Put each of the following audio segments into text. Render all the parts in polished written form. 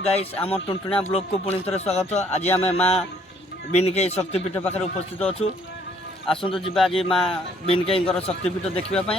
Guys आम टुंटुणा block को पुणी थे स्वागत। आज आम माँ बिनिकई शक्तिपीठ पाखे उपस्थित अच्छु। आसतु जा आज माँ बिनिकई शक्तिपीठ देखापी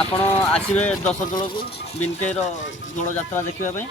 आपण आसवे 10 दोल को बिनिकई दोल यात्रा देखापी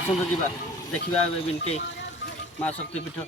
आसतु जा देखा बिनिकई माँ शक्तिपीठ।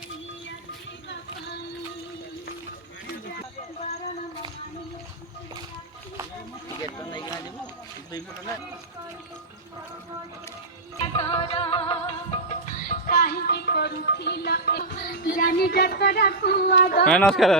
नमस्कार।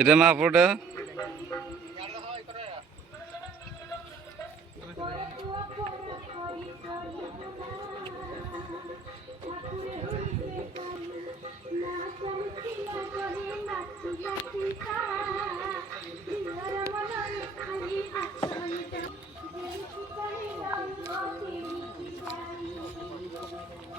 এটা মা পড়া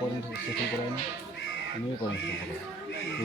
करेंट सेटिंग कराए ना करेंट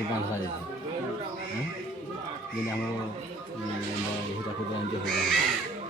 बांधा जाए दिन आम हिटा खोजा हिंदी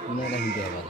होगा हिंदी हबार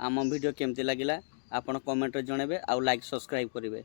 आम वीडियो केमती लगिला आपण कमेंट रे जणेबे आउ लाइक सब्सक्राइब करेंगे।